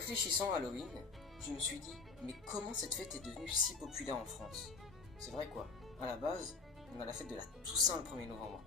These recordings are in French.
réfléchissant à Halloween, je me suis dit, mais comment cette fête est devenue si populaire en France? C'est vrai quoi, à la base, on a la fête de la Toussaint le 1er novembre.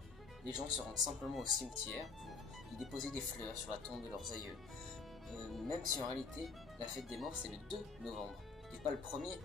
Les gens se rendent simplement au cimetière pour y déposer des fleurs sur la tombe de leurs aïeux. Même si en réalité, la fête des morts c'est le 2 novembre, et pas le 1er.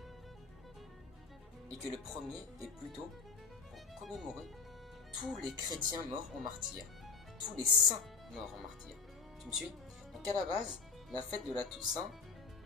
Et que le 1er est plutôt pour commémorer tous les chrétiens morts en martyr, tous les saints morts en martyr. Tu me suis? Donc à la base, la fête de la Toussaint,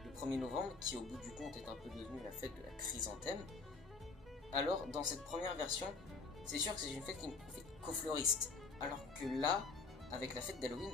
le 1er novembre, qui au bout du compte est un peu devenue la fête de la chrysanthème, alors dans cette première version, c'est sûr que c'est une fête qui ne profite qu'aux fleuristes, alors que là, avec la fête d'Halloween,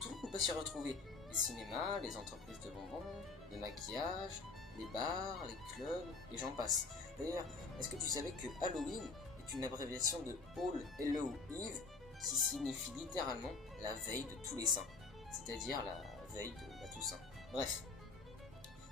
tout le monde peut s'y retrouver. Les cinémas, les entreprises de bonbons, le maquillage, les bars, les clubs, et j'en passe. D'ailleurs, est-ce que tu savais que Halloween est une abréviation de All Hallow Eve, qui signifie littéralement la veille de tous les saints, c'est-à-dire la veille de la Toussaint. Bref,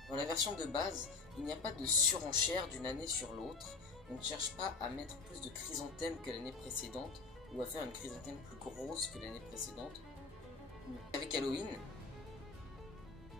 dans la version de base, il n'y a pas de surenchère d'une année sur l'autre. On ne cherche pas à mettre plus de chrysanthèmes que l'année précédente ou à faire une chrysanthème plus grosse que l'année précédente. Avec Halloween,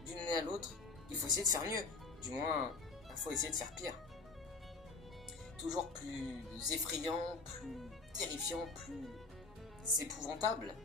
d'une année à l'autre, il faut essayer de faire mieux. Du moins, il faut essayer de faire pire. Toujours plus effrayant, plus terrifiant, plus épouvantable.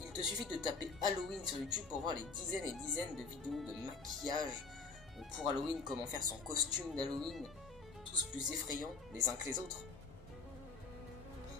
Il te suffit de taper Halloween sur YouTube pour voir les dizaines et dizaines de vidéos de maquillage pour Halloween, comment faire son costume d'Halloween, tous plus effrayants les uns que les autres.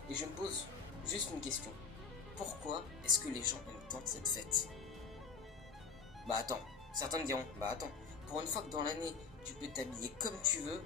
Et je me pose juste une question. Pourquoi est-ce que les gens aiment tant cette fête? Bah attends, certains me diront, bah attends, pour une fois que dans l'année, tu peux t'habiller comme tu veux,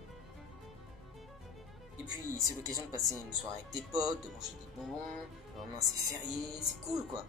et puis c'est l'occasion de passer une soirée avec tes potes, de manger des bonbons, le lendemain c'est férié, c'est cool quoi.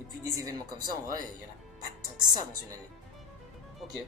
Et puis des événements comme ça, en vrai, il y en a pas tant que ça dans une année. Ok,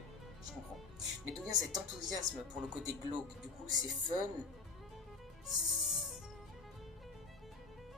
je comprends. Mais d'où vient cet enthousiasme pour le côté glauque? Du coup, c'est fun.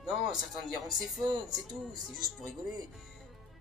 Non, certains diront c'est fun, c'est tout, c'est juste pour rigoler.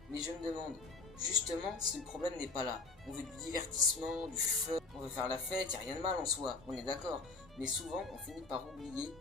Mais je me demande, justement, si le problème n'est pas là. On veut du divertissement, du fun, on veut faire la fête, y a rien de mal en soi, on est d'accord. Mais souvent, on finit par oublier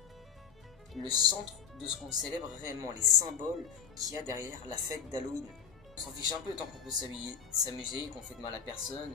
le centre de ce qu'on célèbre réellement, les symboles qu'il y a derrière la fête d'Halloween. On s'en fiche un peu tant qu'on peut s'amuser, qu'on fait de mal à personne.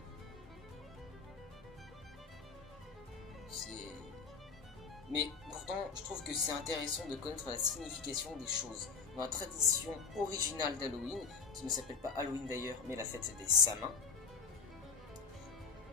Mais pourtant, je trouve que c'est intéressant de connaître la signification des choses. Dans la tradition originale d'Halloween, qui ne s'appelle pas Halloween d'ailleurs, mais la fête des Samhains,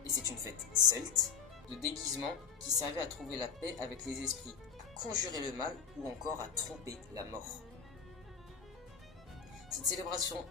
et c'est une fête celte, de déguisement qui servait à trouver la paix avec les esprits, à conjurer le mal ou encore à tromper la mort. Cette célébration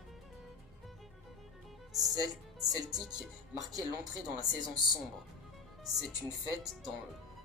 celtique marquait l'entrée dans la saison sombre. C'est une fête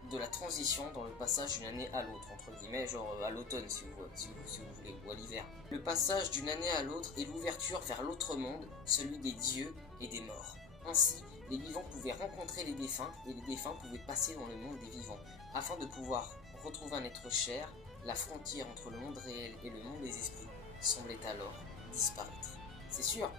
de la transition dans le passage d'une année à l'autre, entre guillemets, genre à l'automne si vous voulez, ou à l'hiver. Le passage d'une année à l'autre est l'ouverture vers l'autre monde, celui des dieux et des morts. Ainsi, les vivants pouvaient rencontrer les défunts et les défunts pouvaient passer dans le monde des vivants. Afin de pouvoir retrouver un être cher, la frontière entre le monde réel et le monde des esprits semblait alors disparaître. C'est sûr,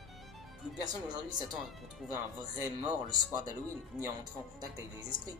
plus personne aujourd'hui s'attend à retrouver un vrai mort le soir d'Halloween, ni à entrer en contact avec des esprits.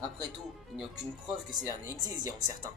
Après tout, il n'y a aucune preuve que ces derniers existent, diront certains.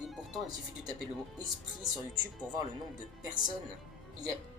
Et pourtant, il suffit de taper le mot esprit sur YouTube pour voir le nombre de personnes.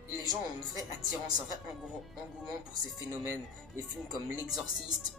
Les gens ont une vraie attirance, un vrai engouement pour ces phénomènes. Les films comme L'Exorciste,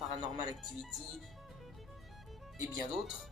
Paranormal Activity et bien d'autres.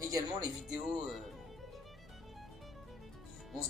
Également les vidéos...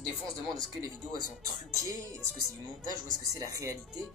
Des fois on se demande est-ce que les vidéos elles sont truquées, est-ce que c'est du montage ou est-ce que c'est la réalité?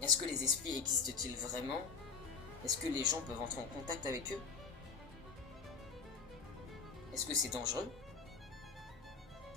Est-ce que les esprits existent-ils vraiment? Est-ce que les gens peuvent entrer en contact avec eux? Est-ce que c'est dangereux?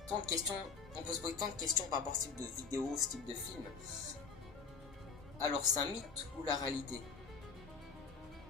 Tant de questions, on peut se poser tant de questions par rapport à ce type de vidéo, ce type de film. Alors c'est un mythe ou la réalité?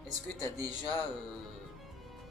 Est-ce que tu as déjà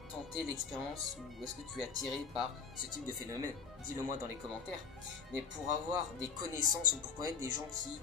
tenter l'expérience ou est-ce que tu es attiré par ce type de phénomène? Dis-le moi dans les commentaires. Mais pour avoir des connaissances ou pour connaître des gens qui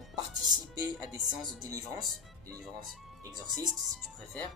ont participé à des séances de délivrance exorciste si tu préfères,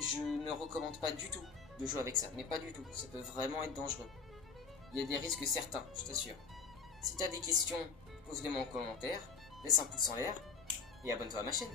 je ne recommande pas du tout de jouer avec ça, mais pas du tout, ça peut vraiment être dangereux. Il y a des risques certains, je t'assure. Si tu as des questions, pose-les moi en commentaire, laisse un pouce en l'air et abonne-toi à ma chaîne.